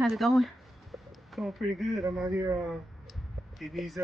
How's it going? Going pretty good. I'm out here getting these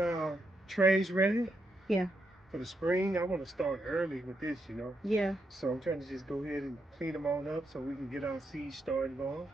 trays ready Yeah. for the spring. I want to start early with this, Yeah. So I'm trying to just go ahead and clean them on up so we can get our seeds started going.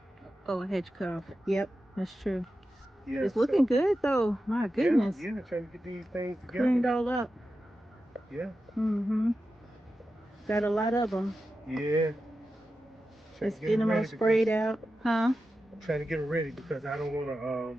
Oh, a hedge cutoff. Yep, that's true. Yeah. It's looking good though. My Yeah, goodness. yeah. Trying to get these things Cleaned together. all up. Yeah. Mm-hmm. Got a lot of them. Yeah. Trying Let's to get get them them all ready because sprayed out. Huh? trying to get them ready because I don't want to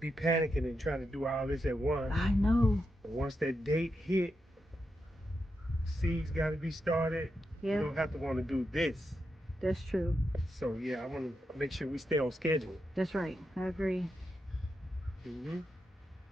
be panicking and trying to do all this at once. I know. But once that date hit, seeds got to be started. Yeah. You don't have to want to do this. That's true. So yeah, I want to make sure we stay on schedule. That's right. I agree. Mhm.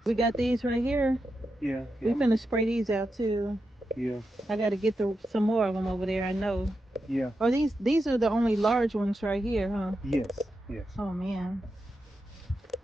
We got these right here. Yeah. We Yeah. finna spray these out too. Yeah. I gotta get some more of them over there. I know. Yeah. Oh, these are the only large ones right here, huh? Yes. Yes. Oh man.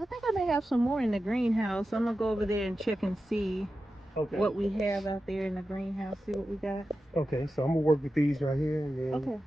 I think I may have some more in the greenhouse. I'm gonna go over there and check and see Okay. what we have out there in the greenhouse. See what we got. Okay. So I'm gonna work with these right here, and then Okay.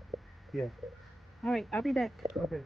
yeah. All right. I'll be back. Okay.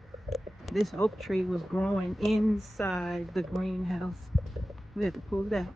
This oak tree was growing inside the greenhouse. We had to pull it out.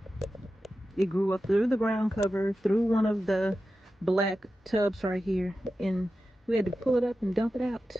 It grew up through the ground cover, through one of the black tubs right here, and we had to pull it up and dump it out.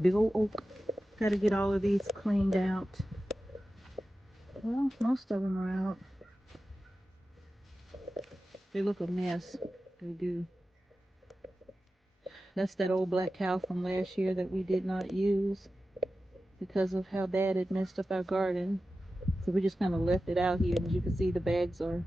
Big old oak. Got to get all of these cleaned out. Well, most of them are out. They look a mess. They do. That's that old black cow from last year that we did not use because of how bad it messed up our garden. So we just kind of left it out here. And as you can see, the bags are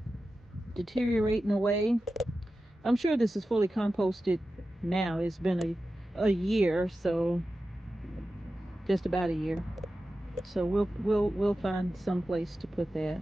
deteriorating away. I'm sure this is fully composted now. It's been a year, so just about a year. So we'll find some place to put that.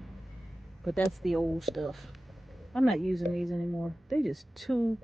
But that's the old stuff. I'm not using these anymore. They're just too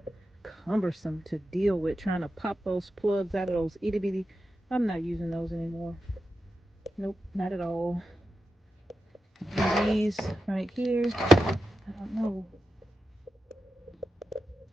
cumbersome to deal with. Trying to pop those plugs out of those itty bitty. I'm not using those anymore. Nope, not at all. And these right here. I don't know.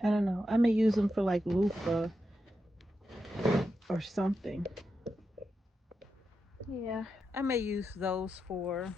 I don't know. I may use them for like loofah or something. Yeah, I may use those for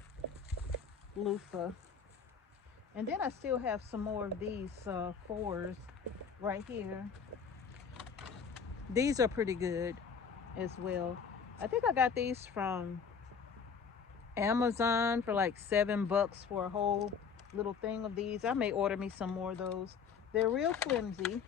loofah. And then I still have some more of these fours right here. These are pretty good as well. I think I got these from Amazon for like $7 for a whole little thing of these. I may order me some more of those. They're real flimsy.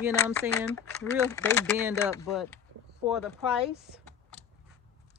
You know what I'm saying? Real, they bend up, but for the price,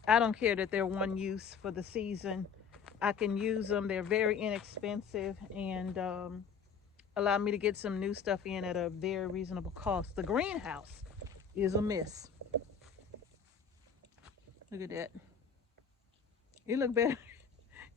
I don't care that they're one use for the season. I can use them. They're very inexpensive and allow me to get some new stuff in at a very reasonable cost. The greenhouse is a mess. Look at that. It looked better.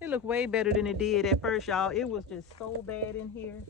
It looked way better than it did at first, y'all. It was just so bad in here.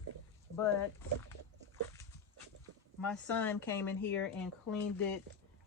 But my son came in here and cleaned it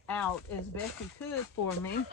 out as best he could for me.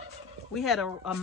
We had a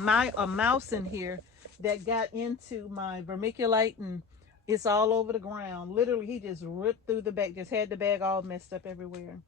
mouse in here that got into my vermiculite, and it's all over the ground. Literally, he just ripped through the bag, just had the bag all messed up everywhere.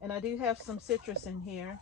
And I do have some citrus in here.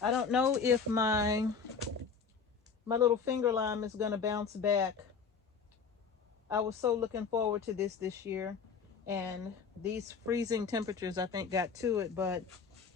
I don't know if my little finger lime is gonna bounce back. I was so looking forward to this year, and these freezing temperatures I think got to it. But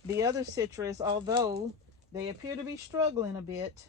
the other citrus, although they appear to be struggling a bit,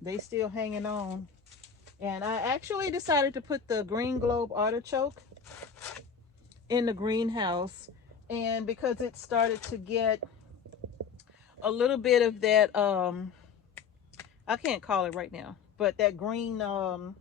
they still hanging on. And I actually decided to put the green globe artichoke in the greenhouse, and because it started to get a little bit of that I can't call it right now, but that green dog,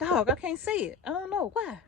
I can't say it. I don't know why.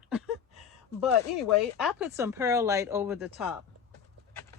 But anyway, I put some perlite over the top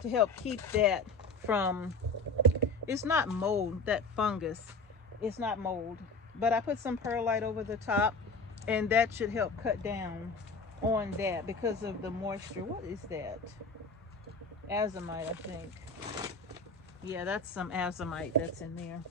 to help keep that from, it's not mold, that fungus. It's not mold. But I put some perlite over the top, and that should help cut down on that because of the moisture. What is that? Azomite, I think. Yeah, that's some azomite that's in there.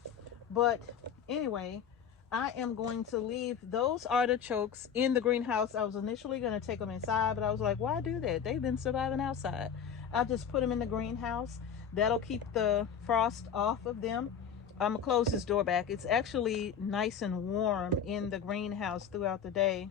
But anyway, I am going to leave those artichokes in the greenhouse. I was initially going to take them inside, but I was like, why do that? They've been surviving outside. I'll just put them in the greenhouse. That'll keep the frost off of them. I'm gonna close this door back. It's actually nice and warm in the greenhouse throughout the day.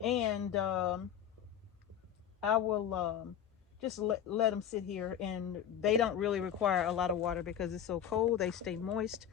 And I will just let them sit here, and they don't really require a lot of water because it's so cold. They stay moist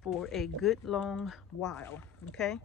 for a good long while. Okay,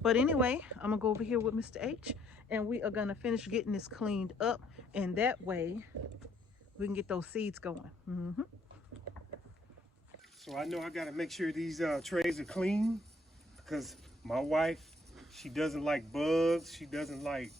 but anyway, I'm gonna go over here with Mr. H, and we are gonna finish getting this cleaned up, and that way we can get those seeds going. So I know I gotta make sure these trays are clean because my wife, she doesn't like bugs. She doesn't like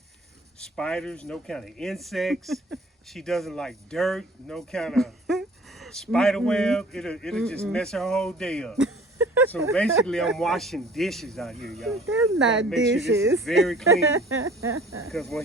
spiders, no kind of insects. She doesn't like dirt, no kind of spider web. It'll just mess her whole day up. So basically, I'm washing dishes out here, y'all. That's not make dishes. sure this is very clean. Because when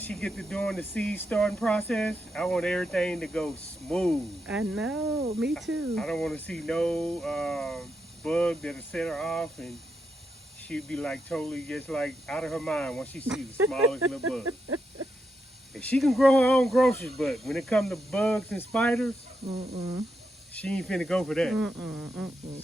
she get to doing the seed starting process, I want everything to go smooth. I know, me too. I don't want to see no bug that'll set her off, and she'd be like totally just like out of her mind once she sees the smallest little bug. And she can grow her own groceries, but when it comes to bugs and spiders, she ain't finna go for that.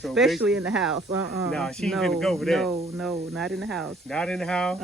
So especially in the house. Nah, she ain't finna go for that. No, not in the house. Not in the house.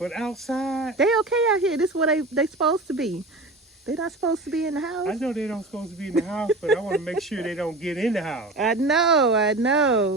But outside. They okay out here. This is where they supposed to be. They not supposed to be in the house. I know they don't supposed to be in the house, but I want to make sure they don't get in the house. I know.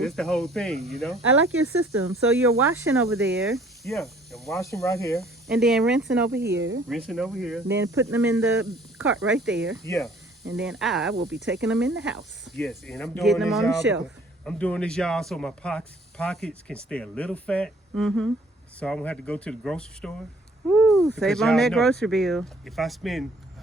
That's the whole thing, you know? I like your system. So you're washing over there. Yeah, I'm washing right here. And then rinsing over here. Rinsing over here. And then putting them in the cart right there. Yeah. And then I will be taking them in the house. Yes, and I'm doing getting them this, on the shelf. I'm doing this, y'all, so my pockets can stay a little fat. So I'm gonna have to go to the grocery store. Woo, save on that grocery bill. If I spend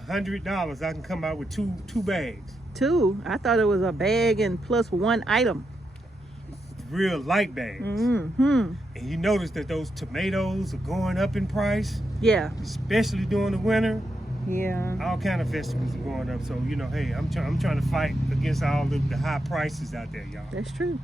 $100, I can come out with two bags. Two? I thought it was a bag and plus one item. Real light bags. And you notice that those tomatoes are going up in price. Yeah. Especially during the winter. Yeah. All kind of vegetables are going up. So, you know, hey, I'm trying to fight against all the high prices out there, y'all. That's true.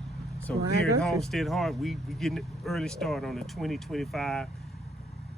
So here at Homestead Heart, we getting an early start on the 2025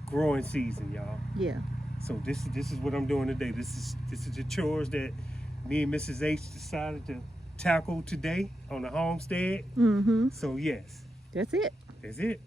growing season, y'all. Yeah. So this is what I'm doing today. This is the chores that me and Mrs. H decided to tackle today on the homestead. So yes. That's it. That's it.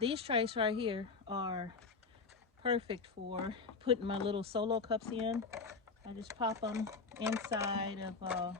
These trays right here are perfect for putting my little solo cups in. I just pop them inside of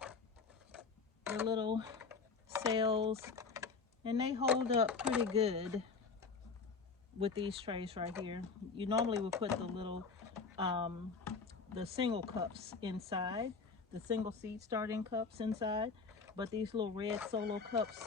the little cells, and they hold up pretty good with these trays right here. You normally would put the little the single cups inside, the single seed starting cups inside, but these little red solo cups,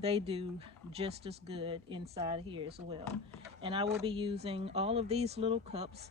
they do just as good inside here as well. And I will be using all of these little cups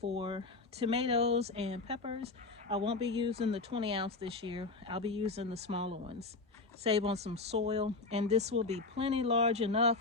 for tomatoes and peppers. I won't be using the 20 ounce this year. I'll be using the smaller ones. Save on some soil, and this will be plenty large enough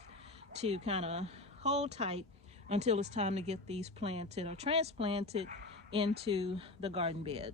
to kind of hold tight until it's time to get these planted or transplanted into the garden bed.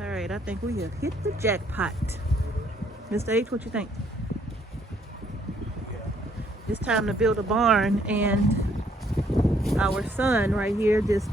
All right, I think we have hit the jackpot. Mr. H, what you think? It's time to build a barn, and our son right here just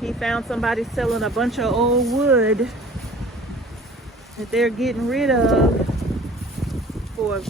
he found somebody selling a bunch of old wood that they're getting rid of for a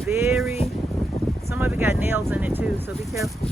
some of it got nails in it too, so be careful,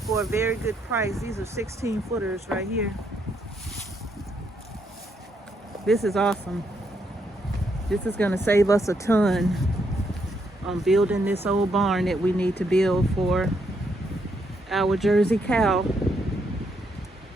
for a very good price. These are 16 footers right here. This is awesome. This is going to save us a ton on building this old barn that we need to build for our Jersey cow.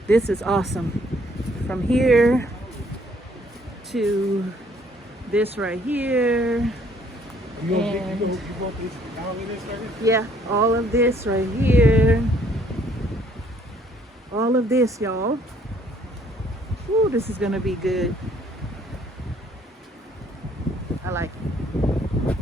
This is awesome. From here to this right here. You And want this, all of this right here? yeah, all of this right here. All of this, y'all. Ooh, this is gonna be good. I like it.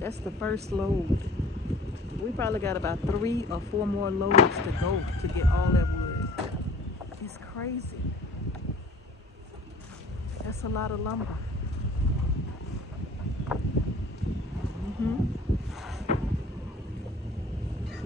That's the first load. We probably got about 3 or 4 more loads to go to get all that wood. It's crazy. That's a lot of lumber.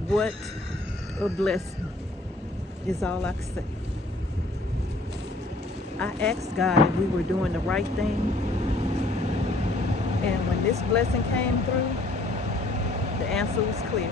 What a blessing is all I can say. I asked God if we were doing the right thing. And when this blessing came through, the answer was clear.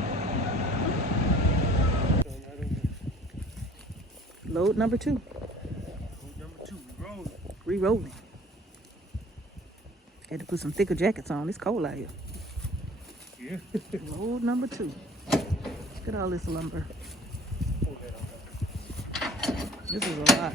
Load number 2. Load number 2, we rolling. Re-rolling. Had to put some thicker jackets on. It's cold out here. Yeah. Load number 2. Look at all this lumber. This is a lot.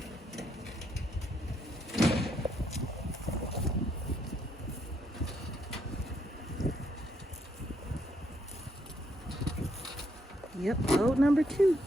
Yep, load number 2.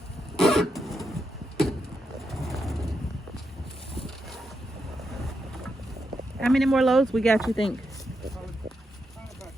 How many more loads we got, you think? About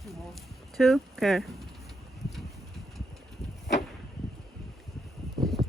2 more. 2? Okay.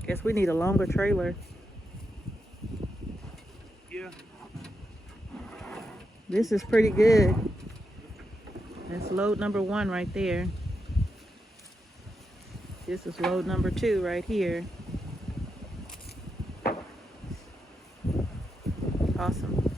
Guess we need a longer trailer. Yeah. This is pretty good. That's load number 1 right there. This is load number 2 right here. Awesome.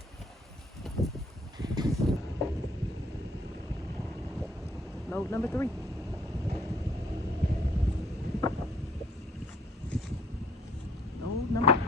Load number 3. Load number 3.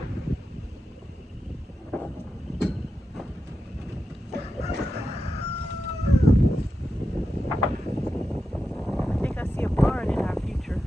I think I see a barn in our future.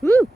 Woo!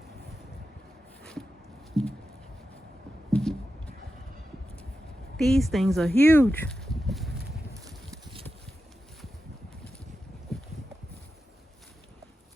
These things are huge.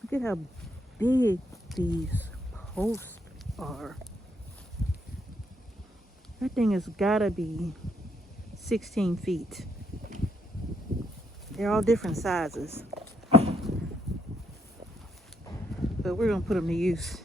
Look at how big these posts are. That thing has gotta be 16 feet. They're all different sizes. But we're gonna put them to use.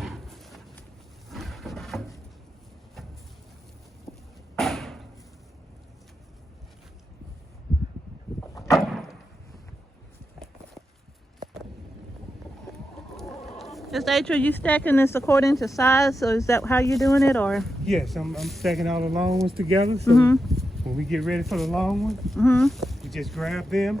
Mr. H, are you stacking this according to size? So is that how you're doing it, or? Yes, I'm stacking all the long ones together. So when we get ready for the long one, we just grab them.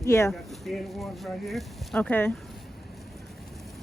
Yeah. We got the thin ones right here. Okay.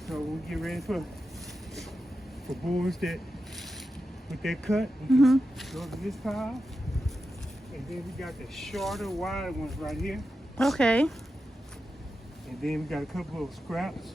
So when we get ready for boards that with that cut, we can go to this pile. And then we got the shorter, wide ones right here. Okay. And then we got a couple of scraps,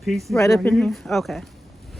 pieces Right up in here. Okay.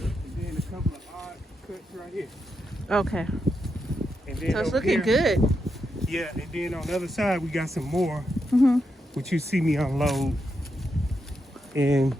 And then a couple of odd cuts right here. Okay. And then So it's over looking here, good. yeah, and then on the other side we got some more, which you see me unload. And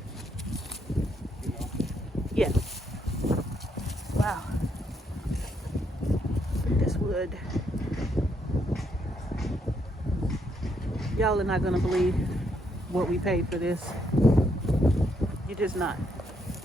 you know, Yeah. Wow. Look at this wood. Y'all are not gonna believe what we paid for this. You're just not.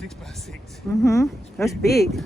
6x6. That's big.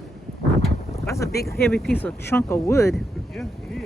That's a big, heavy piece of chunk of wood. Yeah, it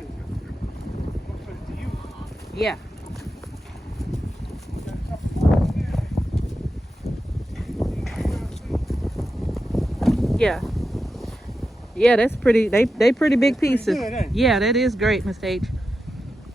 Yeah. Yeah. Yeah, that's pretty. They pretty big Pretty pieces. good, ain't it? Yeah, that is great, Mr. H.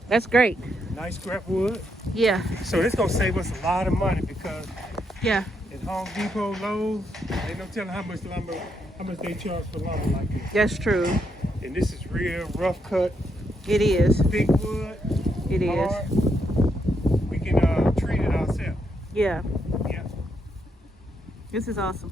That's great. Nice scrap wood. Yeah. So this gonna save us a lot of money because Yeah. at Home Depot, Lowe's, ain't no telling how much they charge for lumber like this. That's true. And this is real rough cut, It is. thick wood. It is. Hard. We can treat it ourselves. Yeah. Yeah. This is awesome.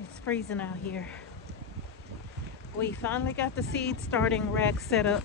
It's freezing out here. We finally got the seed starting rack set up.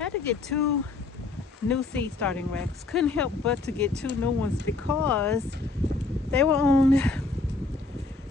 Had to get 2 new seed starting racks. Couldn't help but to get 2 new ones because they were on.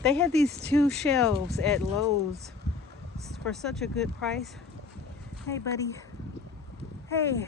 They had these 2 shelves at Lowe's for such a good price. Hey, buddy. Hey.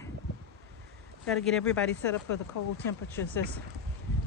Got to get everybody set up for the cold temperatures. I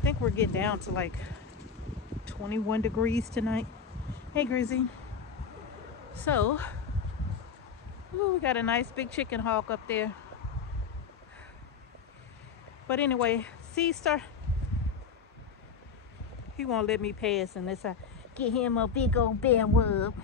think we're getting down to like 21 degrees tonight. Hey, Grizzy. So, ooh, we got a nice big chicken hawk up there. But anyway, seed start. He won't let me pass unless I get him a big old bear wub.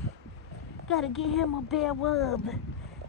Gotta get him a bear wub.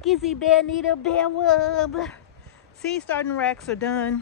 Gizzy Bear need a bear wub. Seed starting racks are done.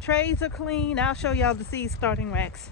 Trays are clean. I'll show y'all the seed starting racks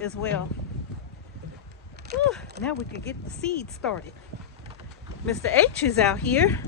as well. Whew, now we can get the seed started. Mr. H is out here.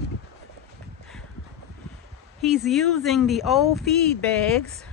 He's using the old feed bags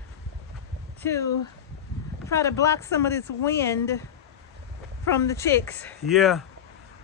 to try to block some of this wind from the chicks. Yeah.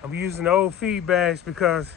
I'm using the old feed bags because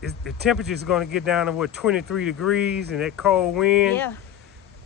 the temperature is going to get down to what, 23 degrees and that cold wind. Yeah.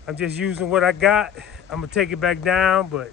I'm just using what I got. I'm gonna take it back down, but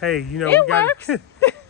hey, you know, It works.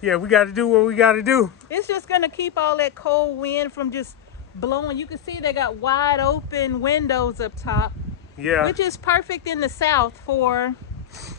Yeah, we got to do what we got to do. It's just gonna keep all that cold wind from just blowing. You can see they got wide open windows up top, Yeah. which is perfect in the south for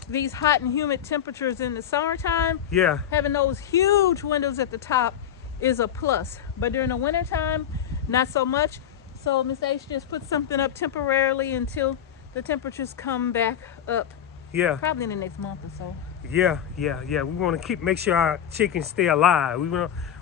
these hot and humid temperatures in the summertime. Yeah. Having those huge windows at the top is a plus, but during the wintertime, not so much. So Miss H just put something up temporarily until the temperatures come back up, Yeah. probably in the next month or so. Yeah. We want to make sure our chickens stay alive.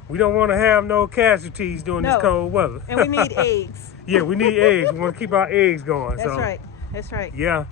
We don't want to have no casualties during this cold weather. And we need eggs. Yeah, we need eggs. We want to keep our eggs going. That's so. right. That's right. Yeah.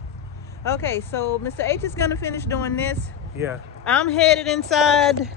Okay, so Mr. H is gonna finish doing this. Yeah. I'm headed inside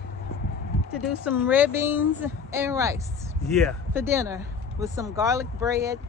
to do some red beans and rice Yeah. for dinner with some garlic bread.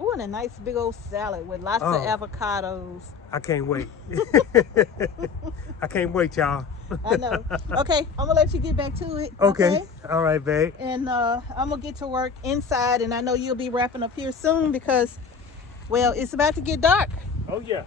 Ooh, and a nice big old salad with lots of avocados. I can't wait. I can't wait, y'all. I know. Okay, I'm gonna let you get back to it. Okay. All right, babe. And I'm gonna get to work inside, and I know you'll be wrapping up here soon because, well, it's about to get dark. Oh yeah.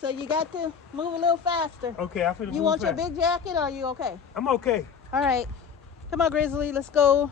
So you got to move a little faster. Okay, I feel. You want your big jacket, or are you okay? I'm okay. All right. Come on, Grizzly, let's go.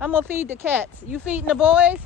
I'm gonna feed the cats. You feeding the boys?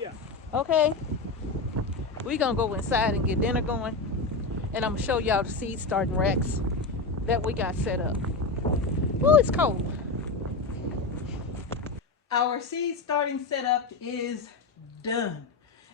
Yeah. Okay. We gonna go inside and get dinner going, and I'm gonna show y'all the seed starting racks that we got set up. Ooh, it's cold. Our seed starting setup is done.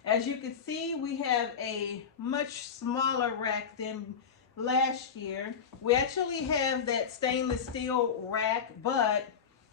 As you can see, we have a much smaller rack than last year. We actually have that stainless steel rack, but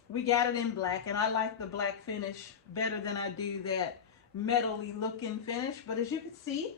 we got it in black, and I like the black finish better than I do that metally looking finish. But as you can see,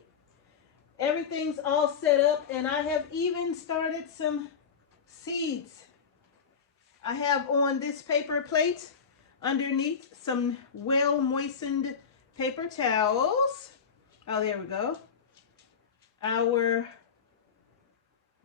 everything's all set up, and I have even started some seeds. I have on this paper plate underneath some well moistened paper towels. Oh, there we go. Our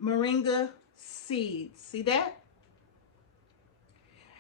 moringa seeds. See that?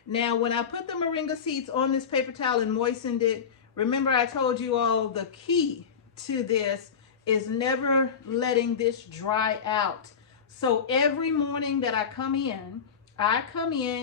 Now, when I put the moringa seeds on this paper towel and moistened it, remember I told you all the key to this is never letting this dry out. So every morning that I come in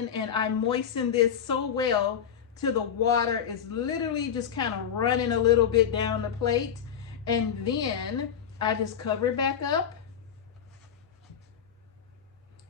and I moisten this so well till the water is literally just kind of running a little bit down the plate. And then I just cover it back up.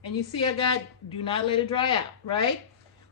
And you see I got, do not let it dry out, right?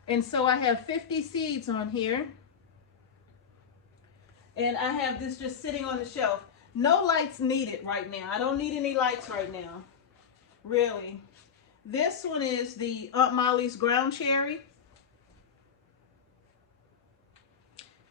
And so I have 50 seeds on here. And I have this just sitting on the shelf. No lights needed right now. I don't need any lights right now, really. This one is the Aunt Molly's ground cherry.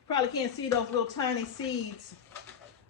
Probably can't see those little tiny seeds,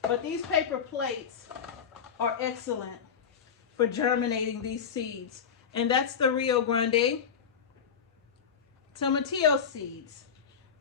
but these paper plates are excellent for germinating these seeds. And that's the Rio Grande tomatillo seeds.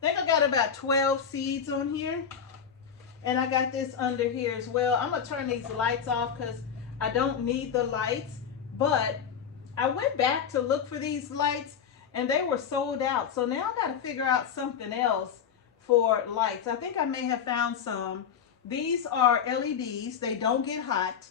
I think I got about 12 seeds on here. And I got this under here as well. I'm going to turn these lights off because I don't need the lights. But I went back to look for these lights and they were sold out. So now I got to figure out something else for lights. I think I may have found some. These are LEDs. They don't get hot.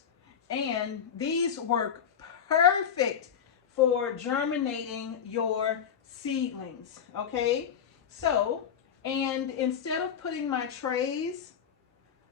And these work perfect for germinating your seedlings. Okay? So, and instead of putting my trays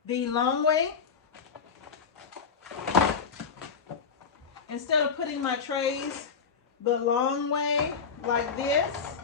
the long way, instead of putting my trays the long way like this,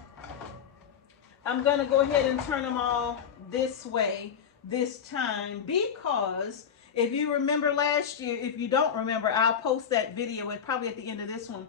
I'm going to go ahead and turn them all this way this time, because if you remember last year, if you don't remember, I'll post that video probably at the end of this one.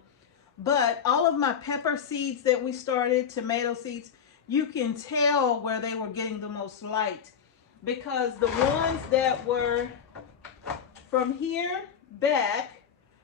But all of my pepper seeds that we started, tomato seeds, you can tell where they were getting the most light, because the ones that were from here back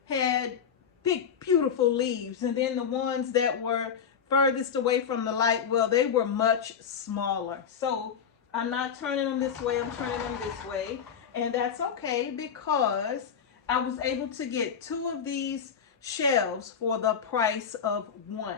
had big, beautiful leaves. And then the ones that were furthest away from the light, well, they were much smaller. So I'm not turning them this way, I'm turning them this way. And that's okay, because I was able to get 2 of these shelves for the price of 1.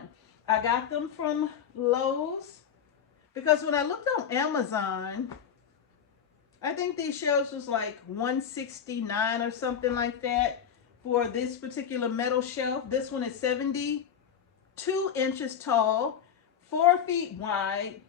I got them from Lowe's, because when I looked on Amazon, I think these shelves was like $169 or something like that for this particular metal shelf. This one is 72 inches tall, 4 feet wide,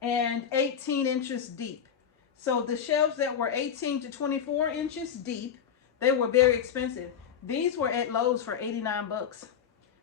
and 18 inches deep. So the shelves that were 18 to 24 inches deep, they were very expensive. These were at Lowe's for 89 bucks.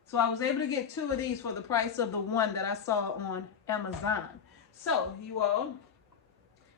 So I was able to get 2 of these for the price of the 1 that I saw on Amazon. So you all,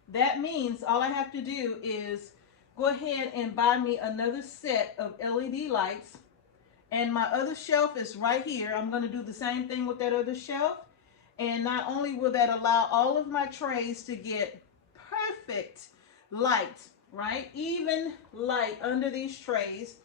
that means all I have to do is go ahead and buy me another set of LED lights. And my other shelf is right here. I'm going to do the same thing with that other shelf. And not only will that allow all of my trays to get perfect light, right? Even light under these trays.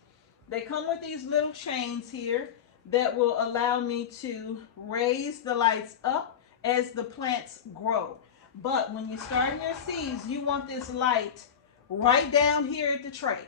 They come with these little chains here that will allow me to raise the lights up as the plants grow. But when you start your seeds, you want this light right down here at the tray,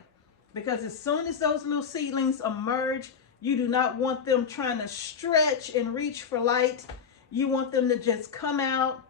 because as soon as those little seedlings emerge, you do not want them trying to stretch and reach for light. You want them to just come out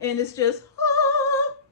and it's just,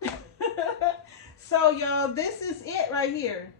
ah. So y'all, this is it right here.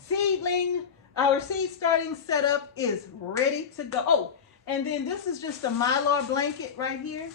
Seedling, our seed starting setup is ready to go. Oh, and then this is just a Mylar blanket right here.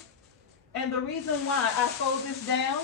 And the reason why I fold this down,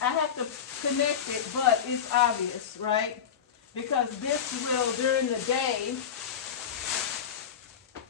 I have to connect it, but it's obvious, right? Because this will, during the day,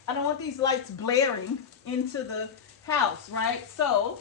I don't want these lights blaring into the house, right? So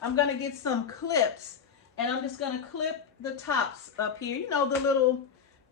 I'm going to get some clips, and I'm just going to clip the tops up here. You know, the little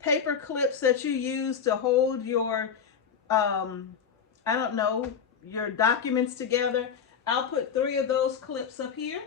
paper clips that you use to hold your, I don't know, your documents together. I'll put 3 of those clips up here,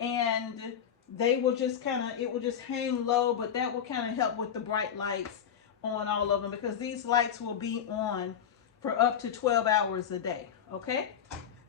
and they will just kind of, it will just hang low, but that will kind of help with the bright lights on all of them, because these lights will be on for up to 12 hours a day. Okay,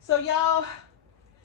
so y'all,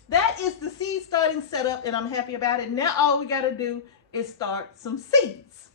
that is the seed starting setup, and I'm happy about it. Now all we got to do is start some seeds.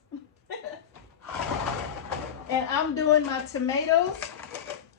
And I'm doing my tomatoes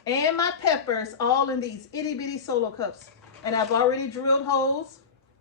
and my peppers all in these itty bitty solo cups, and I've already drilled holes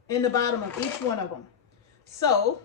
in the bottom of each one of them. So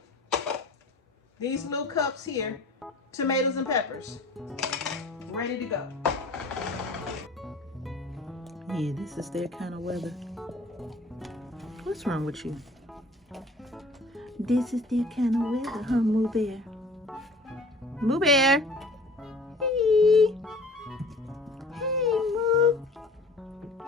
these little cups here, tomatoes and peppers, ready to go. Yeah, this is their kind of weather. What's wrong with you? This is their kind of weather, huh, Moo Bear? Moo Bear! Hey! Hey, Moo!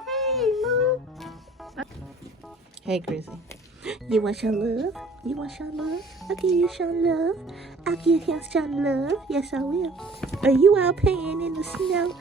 Hey, Moo! Hey, Chrissy. You want some love? You want some love? I'll give you some love. I'll give him some love. Yes, I will. Are you out playing in the snow?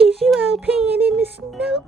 Is you out playing in the snow?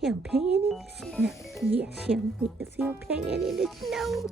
Him playing in the snow. Yes, him is him playing in the snow.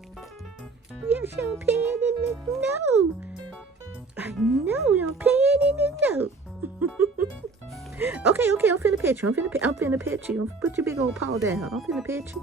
Yes, I'm playing in the snow. I know I'm playing in the snow. Okay, I'm finna pitch you. I'm finna pitch you. Put your big old paw down. I'm finna pitch you.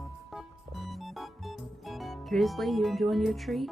Drizzly, you enjoying your treat?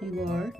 You are.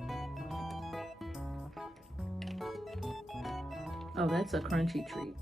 Oh, that's a crunchy treat.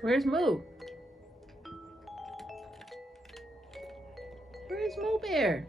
Where's Moo? Where's Moo Bear?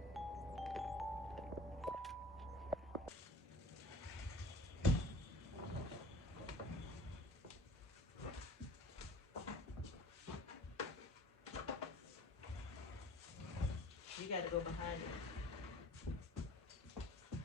You got to go behind it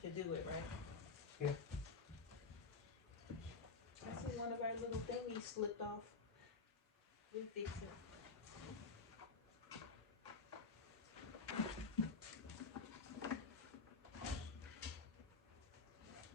to do it, right? Yeah. I see one of our little thingies slipped off. We'll fix it.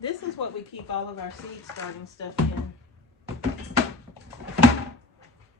This is what we keep all of our seed starting stuff in.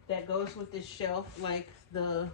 That goes with this shelf, like the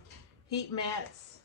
heat mats,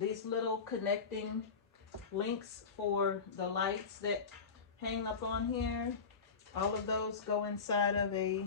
these little connecting links for the lights that hang up on here. All of those go inside of a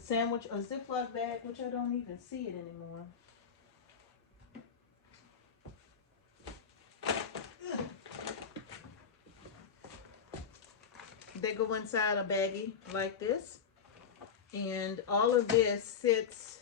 sandwich, a Ziploc bag, which I don't even see it anymore. They go inside a baggie like this, and all of this sits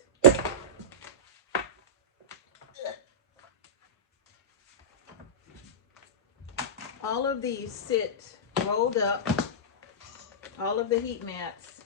all of these sit rolled up, all of the heat mats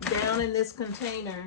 down in this container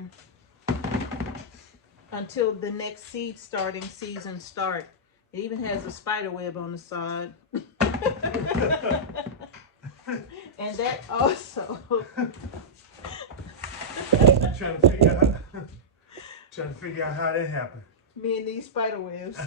until the next seed starting season start. It even has a spider web on the side. And that also trying to figure out how that happened. me and these spider webs.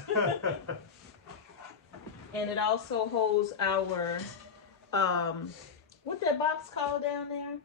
And it also holds our what that box called down there?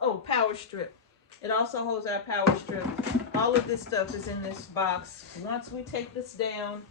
Oh, power strip. It also holds our power strip. All of this stuff is in this box. Once we take this down,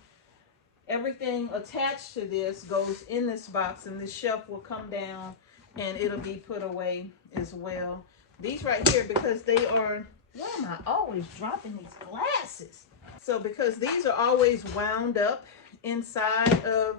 everything attached to this goes in this box, and this shelf will come down and it'll be put away as well. These right here, because they are, why am I always dropping these glasses? So because these are always wound up inside of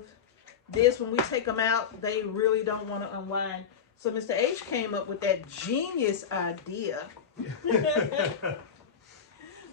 this, when we take them out, they really don't want to unwind. So Mr. H came up with that genius idea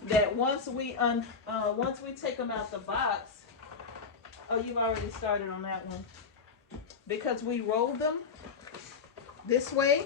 that once we take them out the box, oh, you've already started on that one, because we roll them this way.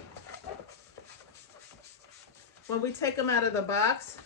When we take them out of the box,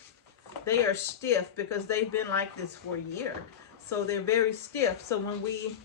they are stiff because they've been like this for a year. So they're very stiff. So when we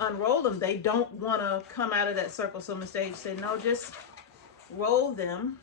unroll them, they don't want to come out of that circle. So Mr. H said, no, just roll them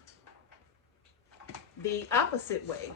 the opposite way.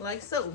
Like so.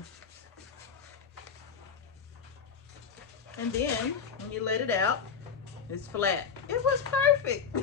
And then when you let it out, it's flat. It was perfect.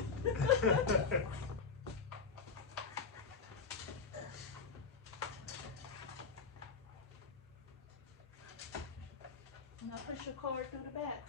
Now push your cord through the back.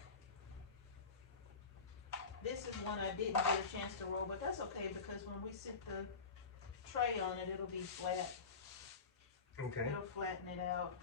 This is one I didn't get a chance to roll, but that's okay because when we sit the tray on it, it'll be flat. Okay. It'll flatten it out.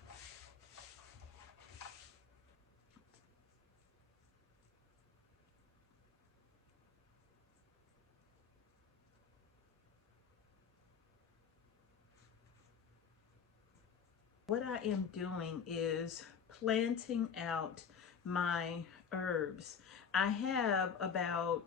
What I am doing is planting out my herbs. I have about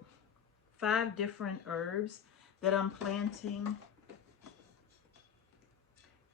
5 different herbs that I'm planting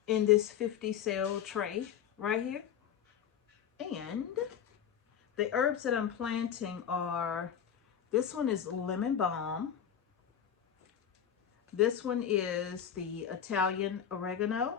in this 50 cell tray right here. And the herbs that I'm planting are This one is lemon balm. This one is the Italian oregano.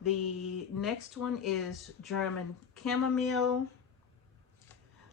The next one is German chamomile.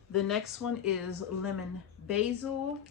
The next one is lemon basil.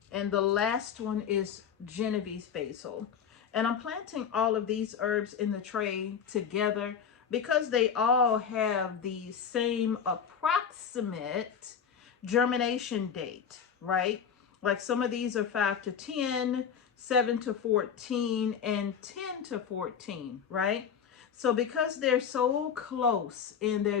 And the last one is Genovese basil. And I'm planting all of these herbs in the tray together because they all have the same approximate germination date, right? Like some of these are 5 to 10, 7 to 14, and 10 to 14, right? So because they're so close in their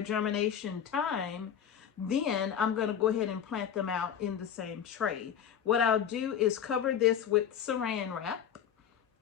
germination time, then I'm going to go ahead and plant them out in the same tray. What I'll do is cover this with saran wrap.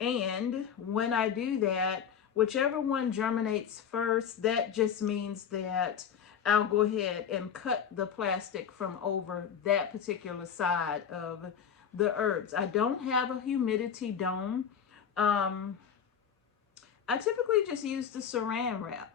And when I do that, whichever one germinates first, that just means that I'll go ahead and cut the plastic from over that particular side of the herbs. I don't have a humidity dome. I typically just use the saran wrap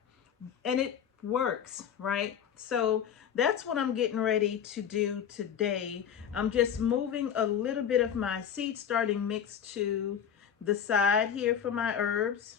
and it works, right? So that's what I'm getting ready to do today. I'm just moving a little bit of my seed starting mix to the side here for my herbs.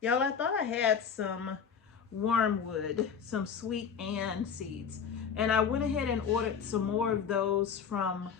Y'all, I thought I had some wormwood, some sweet Ann seeds, and I went ahead and ordered some more of those from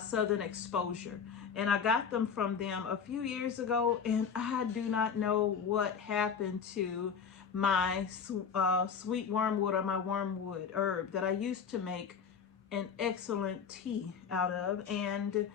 Southern Exposure. And I got them from them a few years ago, and I do not know what happened to my sweet wormwood or my wormwood herb that I used to make an excellent tea out of. And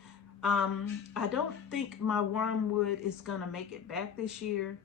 I don't think my wormwood is going to make it back this year.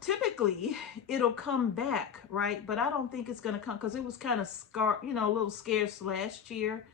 Typically it'll come back, right? But I don't think it's going to come because it was kind of a little scarce last year.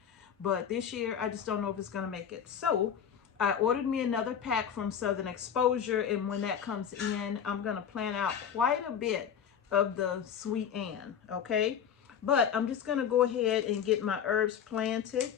But this year, I just don't know if it's going to make it. So I ordered me another pack from Southern Exposure. And when that comes in, I'm going to plant out quite a bit of the Sweet Ann, okay? But I'm just going to go ahead and get my herbs planted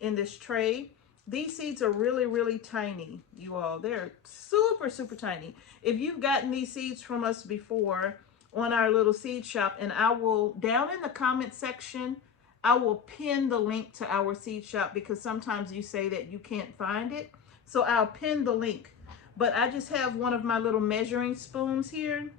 in this tray. These seeds are really, really tiny, you all. They're super, super tiny. If you've gotten these seeds from us before on our little seed shop, and I will, down in the comment section, I will pin the link to our seed shop because sometimes you say that you can't find it. So I'll pin the link. But I just have one of my little measuring spoons here.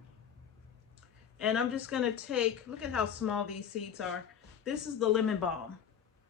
And I'm just going to take, look at how small these seeds are. This is the lemon balm.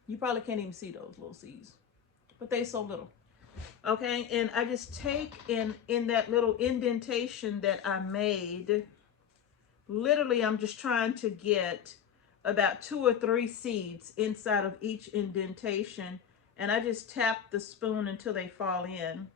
You probably can't even see those little seeds, but they so little. Okay, and I just take in that little indentation that I made, literally I'm just trying to get about 2 or 3 seeds inside of each indentation, and I just tap the spoon until they fall in.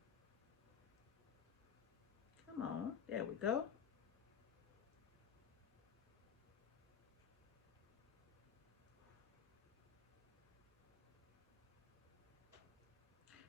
Come on, there we go.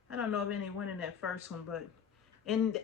I don't know if any went in that first one, but and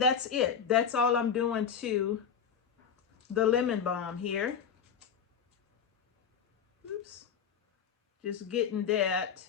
that's it. That's all I'm doing to the lemon balm here. Oops. Just getting that.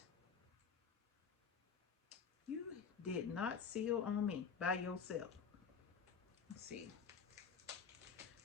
You did not seal on me by yourself. Let's see.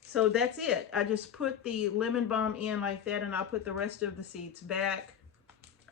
So that's it. I just put the lemon balm in like that, and I'll put the rest of the seeds back.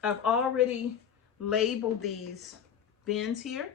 I've already labeled these bins here.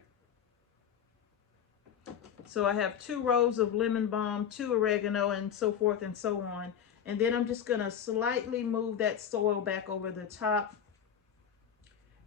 So I have 2 rows of lemon balm, 2 oregano, and so forth and so on. And then I'm just going to slightly move that soil back over the top.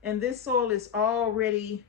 And this soil is already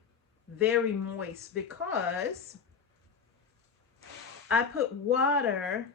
very moist because I put water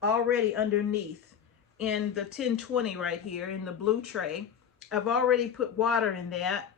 already underneath in the 1020 right here in the blue tray. I've already put water in that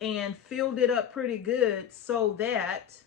and filled it up pretty good so that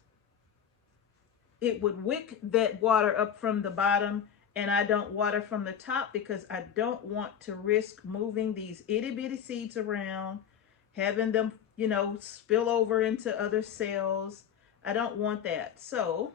it would wick that water up from the bottom, and I don't water from the top because I don't want to risk moving these itty bitty seeds around, having them, spill over into other cells. I don't want that. So,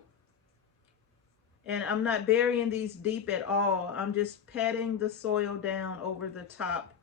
and I'm not burying these deep at all. I'm just patting the soil down over the top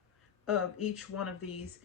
of each one of these.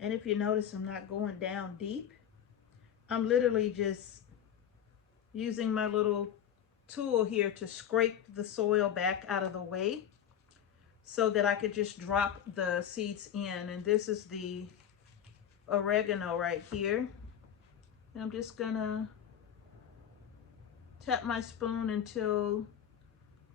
And if you notice, I'm not going down deep. I'm literally just using my little tool here to scrape the soil back out of the way so that I could just drop the seeds in. And this is the oregano right here. And I'm just gonna tap my spoon until,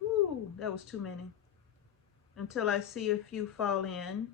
ooh, that was too many. Until I see a few fall in.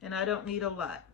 And I don't need a lot.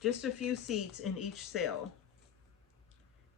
Just a few seeds in each cell.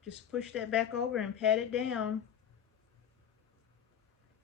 Just push that back over and pat it down.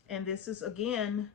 And this is, again,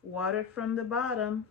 water from the bottom.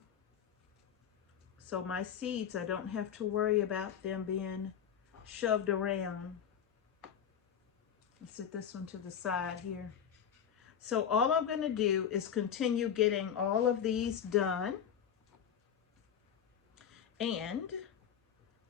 So my seeds, I don't have to worry about them being shoved around. Let's set this one to the side here. So all I'm going to do is continue getting all of these done. And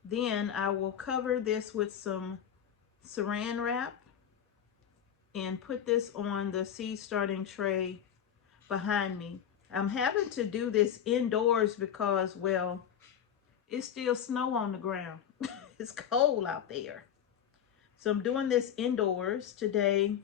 then I will cover this with some saran wrap and put this on the seed starting tray behind me. I'm having to do this indoors because, well, it's still snow on the ground. It's cold out there. So I'm doing this indoors today.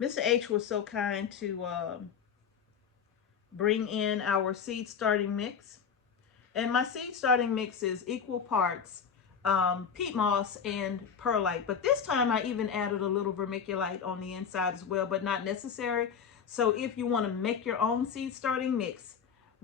Mr. H was so kind to bring in our seed starting mix. And my seed starting mix is equal parts peat moss and perlite. But this time I even added a little vermiculite on the inside as well, but not necessary. So if you want to make your own seed starting mix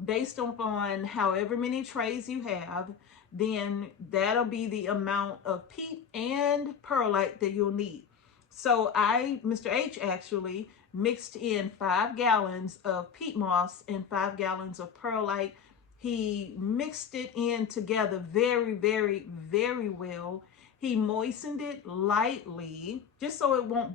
based upon however many trays you have, then that'll be the amount of peat and perlite that you'll need. So Mr. H actually mixed in 5 gallons of peat moss and 5 gallons of perlite. He mixed it in together very, very, very well. He moistened it lightly just so it won't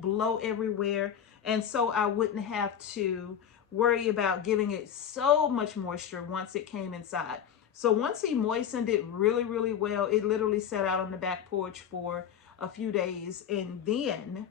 blow everywhere. And so I wouldn't have to worry about giving it so much moisture once it came inside. So once he moistened it really, really well, it literally sat out on the back porch for a few days. And then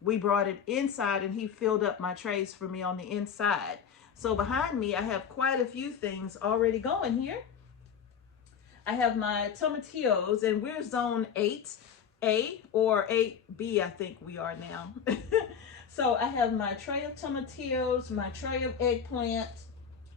we brought it inside and he filled up my trays for me on the inside. So behind me, I have quite a few things already going here. I have my tomatillos, and we're zone 8A or 8B, I think we are now. So I have my tray of tomatillos, my tray of eggplant.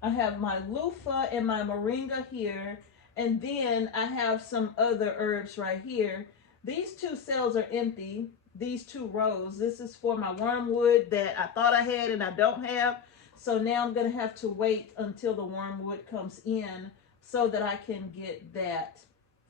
I have my loofah and my moringa here. And then I have some other herbs right here. These 2 cells are empty, these 2 rows. This is for my wormwood that I thought I had and I don't have. So now I'm going to have to wait until the wormwood comes in so that I can get that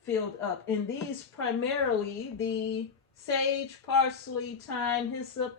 filled up. And these primarily, the sage, parsley, thyme, hyssop,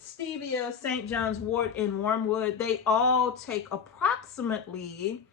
stevia, St. John's wort, and wormwood, they all take approximately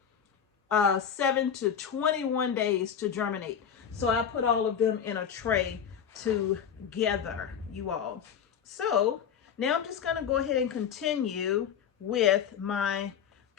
7 to 21 days to germinate. So I put all of them in a tray together, you all. So now I'm just going to go ahead and continue with my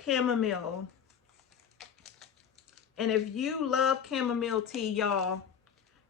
chamomile. And if you love chamomile tea, y'all,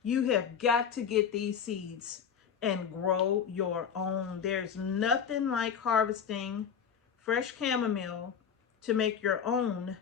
you have got to get these seeds and grow your own. There's nothing like harvesting fresh chamomile to make your own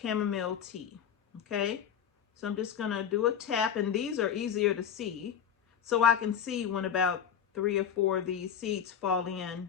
chamomile tea. Okay, so I'm just gonna do a tap, and these are easier to see, so I can see when about 3 or 4 of these seeds fall in,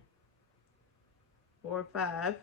4 or 5.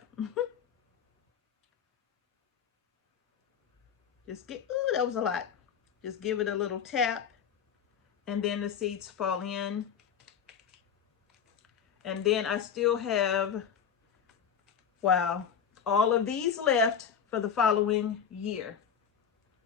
Just get, ooh, that was a lot. Just give it a little tap, and then the seeds fall in. And then I still have, wow, all of these left for the following year.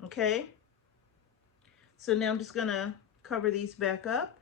Okay, so now I'm just gonna cover these back up.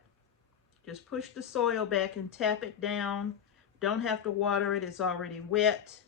Just push the soil back and tap it down. Don't have to water it, it's already wet.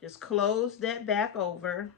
Just close that back over,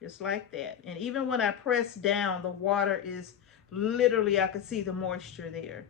just like that. And even when I press down, the water is literally, I can see the moisture there.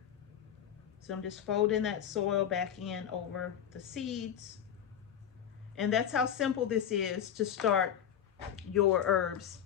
So I'm just folding that soil back in over the seeds. And that's how simple this is to start your herbs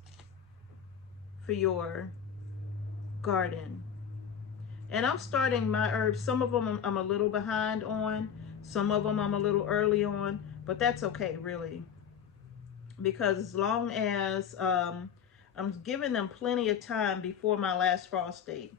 for your garden. And I'm starting my herbs. Some of them I'm a little behind on. Some of them I'm a little early on. But that's okay, really. Because as long as I'm giving them plenty of time before my last frost date.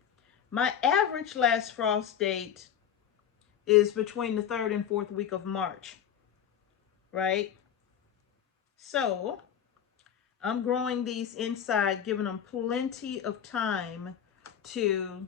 My average last frost date is between the 3rd and 4th week of March, right? So I'm growing these inside, giving them plenty of time to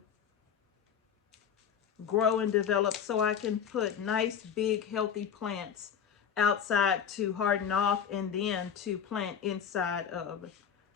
grow and develop so I can put nice, big, healthy plants outside to harden off and then to plant inside of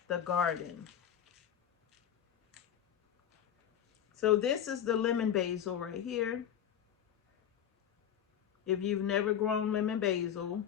the garden. So this is the lemon basil right here. If you've never grown lemon basil,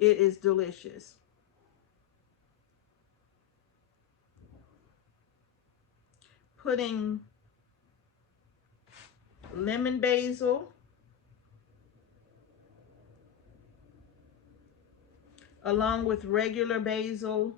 it is delicious. Putting lemon basil along with regular basil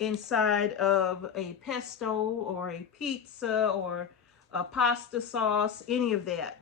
inside of a pesto or a pizza or a pasta sauce, any of that.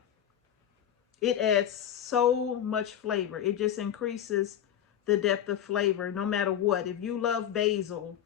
It adds so much flavor. It just increases the depth of flavor no matter what. If you love basil,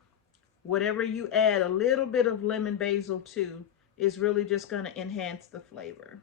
whatever you add a little bit of lemon basil to is really just going to enhance the flavor.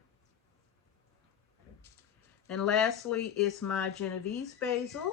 And lastly is my Genovese basil.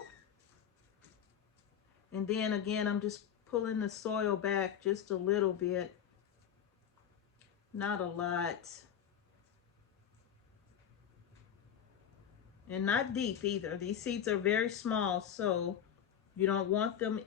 And then again, I'm just pulling the soil back just a little bit. Not a lot. And not deep either. These seeds are very small, so you don't want them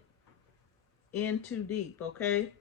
in too deep, okay?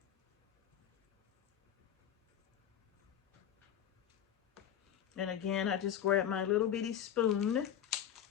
And again, I just grab my little bitty spoon,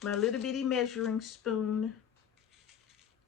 my little bitty measuring spoon,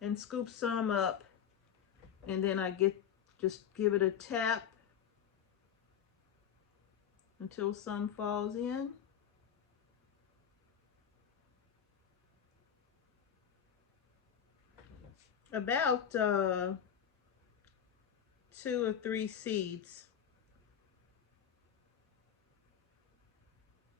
and scoop some up. And then I just give it a tap until some falls in. About 2 or 3 seeds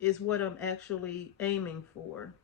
is what I'm actually aiming for.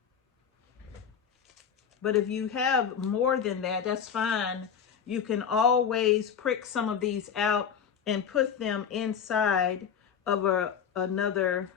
But if you have more than that, that's fine. You can always prick some of these out and put them inside of another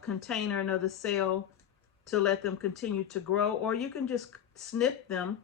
container, another cell, to let them continue to grow. Or you can just snip them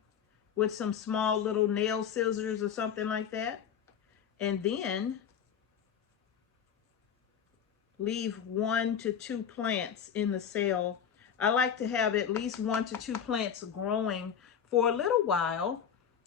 with some small little nail scissors or something like that. And then leave 1 to 2 plants in the cell. I like to have at least 1 to 2 plants growing for a little while.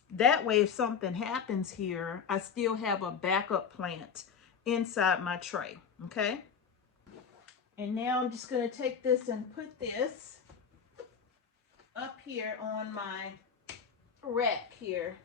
That way, if something happens here, I still have a backup plant inside my tray, okay? And now I'm just going to take this and put this up here on my rack here.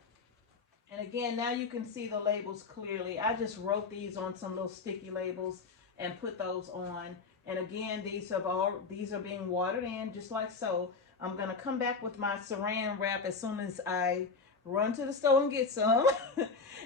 And again, now you can see the labels clearly. I just wrote these on some little sticky labels and put those on. And again, these are being watered in just like so. I'm going to come back with my saran wrap as soon as I run to the store and get some.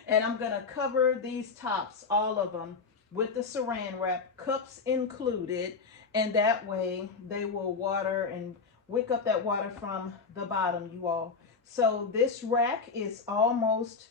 And I'm going to cover these tops, all of them, with the saran wrap, cups included. And that way they will water and wick up that water from the bottom, you all. So this rack is almost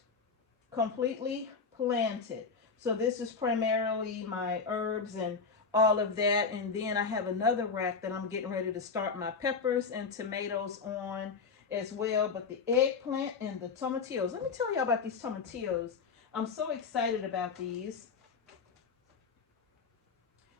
completely planted. So this is primarily my herbs and all of that. And then I have another rack that I'm getting ready to start my peppers and tomatoes on as well. But the eggplant and the tomatillos, let me tell you about these tomatillos. I'm so excited about these.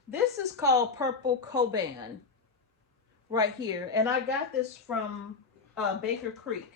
This is called Purple Coban right here. And I got this from Baker Creek.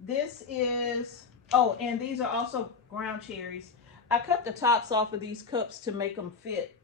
This is, oh, and these are also ground cherries. I cut the tops off of these cups to make them fit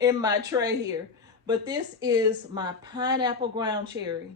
in my tray here. But this is my pineapple ground cherry.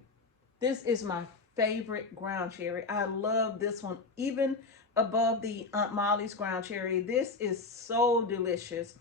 This is my favorite ground cherry. I love this one, even above the Aunt Molly's ground cherry. This is so delicious.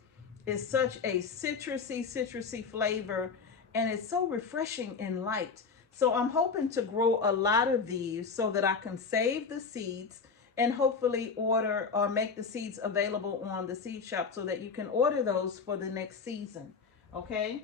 It's such a citrusy flavor, and it's so refreshing and light. So I'm hoping to grow a lot of these so that I can save the seeds and hopefully order or make the seeds available on the seed shop so that you can order those for the next season. Okay?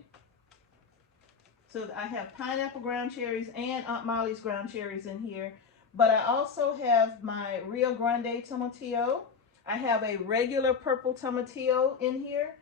So I have pineapple ground cherries and Aunt Molly's ground cherries in here. But I also have my Rio Grande tomatillo. I have a regular purple tomatillo in here.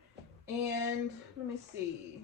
And let me see.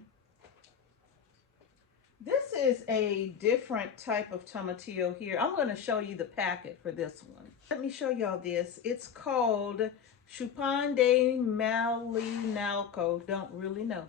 This is a different type of tomatillo here. I'm going to show you the packet for this one. Let me show y'all this. It's called Chupon de Malinalco. Don't really know.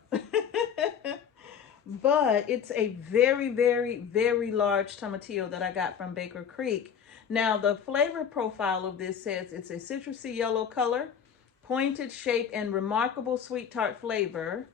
But it's a very, very, very large tomatillo that I got from Baker Creek. Now, the flavor profile of this says it's a citrusy yellow color, pointed shape, and remarkable sweet tart flavor,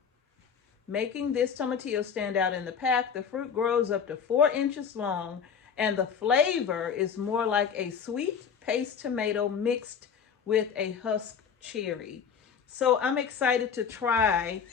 making this tomatillo stand out in the pack. The fruit grows up to 4 inches long, and the flavor is more like a sweet paste tomato mixed with a husk cherry. So I'm excited to try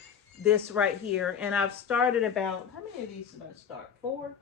this right here, and I've started about, how many of these did I start? 4?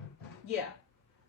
Yeah,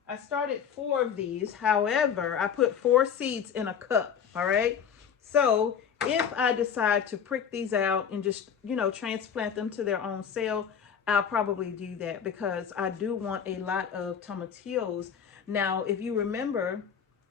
I started 4 of these. However, I put 4 seeds in a cup. All right, so if I decide to prick these out and just, you know, transplant them to their own cell, I'll probably do that because I do want a lot of tomatillos. Now, if you remember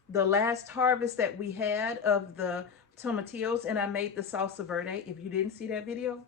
the last harvest that we had of the tomatillos and I made the salsa verde, if you didn't see that video,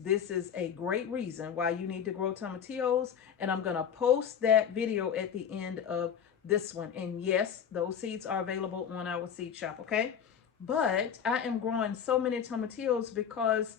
this is a great reason why you need to grow tomatillos, and I'm going to post that video at the end of this one. And yes, those seeds are available on our seed shop, okay? But I am growing so many tomatillos because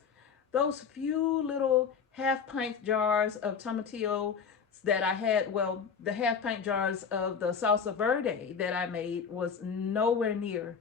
those few little half-pint jars of tomatillo that I had, well, the half-pint jars of the salsa verde that I made was nowhere near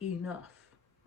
enough,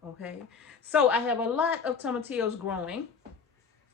okay? So I have a lot of tomatillos growing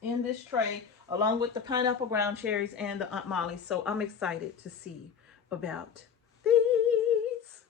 in this tray, along with the pineapple ground cherries and the Aunt Molly. So I'm excited to see about these.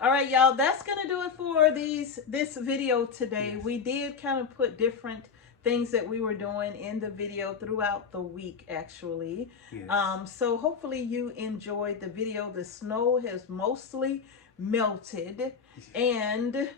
All right, y'all, that's gonna do it for this video today. Yes. We did kind of put different things that we were doing in the video throughout the week, actually. Yes. So hopefully you enjoyed the video. The snow has mostly melted, and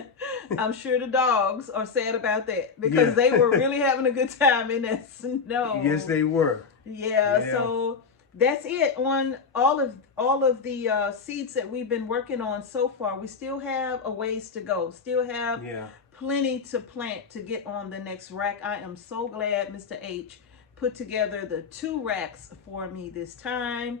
I'm sure the dogs are sad about that because they were really having a good time in that snow. Yes, they were. Yeah, so that's it on all of the seeds that we've been working on so far. We still have a ways to go. Still have plenty to plant to get on the next rack. I am so glad Mr. H put together the 2 racks for me this time,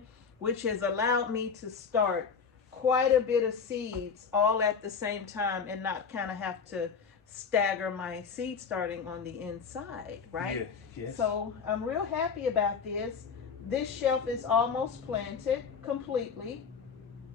which has allowed me to start quite a bit of seeds all at the same time and not kind of have to stagger my seed starting on the inside, right? Yes. So I'm real happy about this. This shelf is almost planted completely.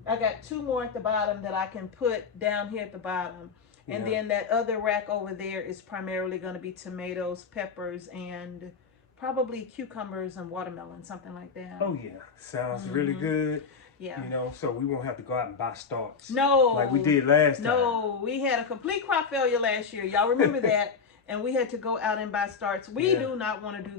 I got 2 more at the bottom that I can put down here at the bottom. And then that other rack over there is primarily going to be tomatoes, peppers, and probably cucumbers and watermelon, something like that. Oh yeah, sounds really good. Yeah. You know, so we won't have to go out and buy starts. No. Like we did last time. No, we had a complete crop failure last year. Y'all remember that? And we had to go out and buy starts. We do not want to do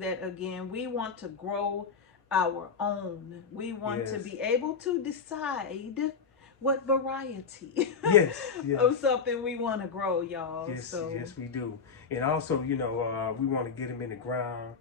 that again. We want to grow our own. We want to be able to decide what variety of something we want to grow, y'all. Yes, so. yes, we do. And also, you know, we want to get them in the ground.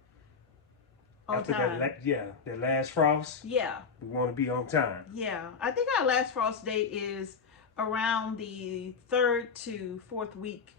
On After time. that last frost. Yeah. We want to be on time. Yeah. I think our last frost date is around the 3rd to 4th week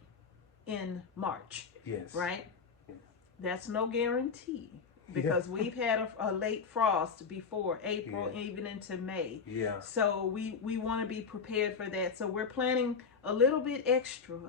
in March. Yes. Right? Yeah. That's no guarantee because we've had a late frost before April, even into May. Yeah. So we want to be prepared for that. So we're planning a little bit extra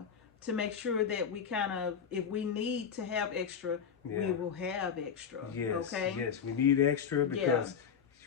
to make sure that we kind of, if we need to have extra, we will have extra. Yes, okay? Yes, we need extra because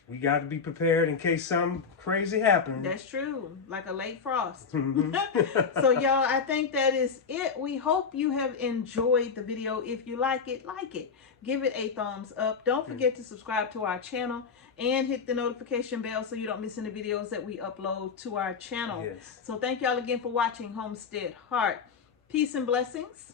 we got to be prepared in case something crazy happens. That's true, like a late frost. So y'all, I think that is it. We hope you have enjoyed the video. If you like it, give it a thumbs up. Don't forget to subscribe to our channel and hit the notification bell so you don't miss any videos that we upload to our channel. Yes. So thank y'all again for watching Homestead Heart. Peace and blessings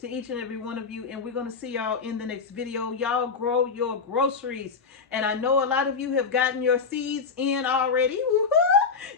to each and every one of you, and we're going to see y'all in the next video. Y'all grow your groceries, and I know a lot of you have gotten your seeds in already.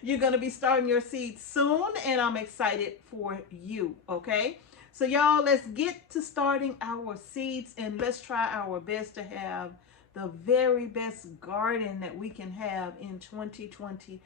You're going to be starting your seeds soon, and I'm excited for you, okay? So y'all, let's get to starting our seeds and let's try our best to have the very best garden that we can have in 2025.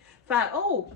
Oh,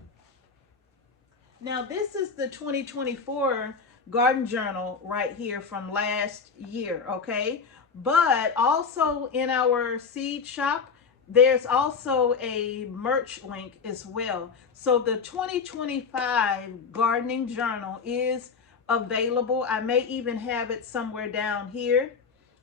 now this is the 2024 garden journal right here from last year, okay? But also in our seed shop, there's also a merch link as well. So the 2025 gardening journal is available. I may even have it somewhere down here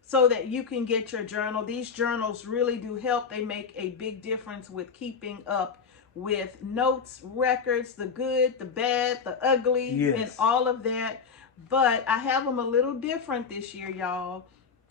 so that you can get your journal. These journals really do help. They make a big difference with keeping up with notes, records, the good, the bad, the ugly, Yes. and all of that. But I have them a little different this year, y'all.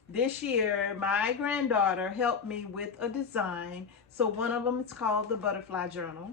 This year, my granddaughter helped me with a design. So one of them is called the Butterfly Journal.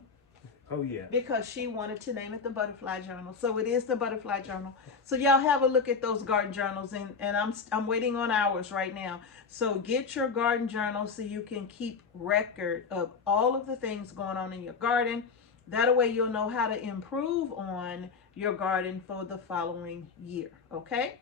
Oh, yeah. Because she wanted to name it the Butterfly Journal. So it is the Butterfly Journal. So y'all have a look at those garden journals, and I'm waiting on ours right now. So get your garden journal so you can keep record of all of the things going on in your garden. That way you'll know how to improve on your garden for the following year. Okay?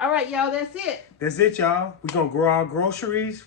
All right, y'all, that's it. That's it, y'all. We're going to grow our groceries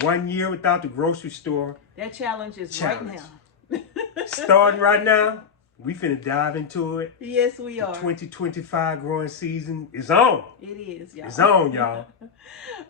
1 year without the grocery store. That challenge is right now. Starting right now, we finna dive into it. Yes, we are. The 2025 growing season is on. It is, y'all. It's on, y'all.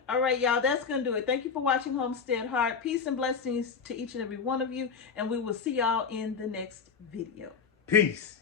All right, y'all, that's going to do it. Thank you for watching Homestead Heart. Peace and blessings to each and every one of you, and we will see y'all in the next video. Peace.